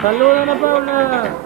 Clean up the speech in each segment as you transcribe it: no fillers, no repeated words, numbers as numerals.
Saluda, Ana Paula.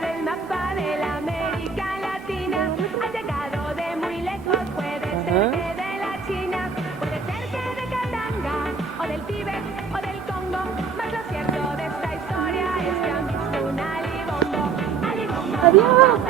Del mapa de la América Latina ha llegado de muy lejos, puede ser que de la China, puede ser que de Katanga o del Tíbet o del Congo, más lo cierto de esta historia es que han visto un alibombo. Alibombo, Adiós.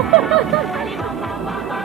alibombo, bomba,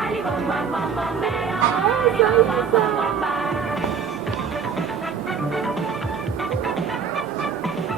alibombo, bombero, Ay, soy bomba.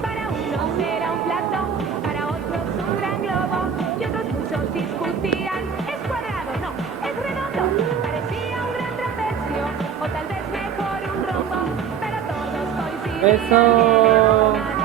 Para unos era un plato, para otros un gran globo, y otros muchos discutían, ¿es cuadrado? No, es redondo. Parecía un gran trapecio, o tal vez mejor un rombo, pero todos coincidían. Eso.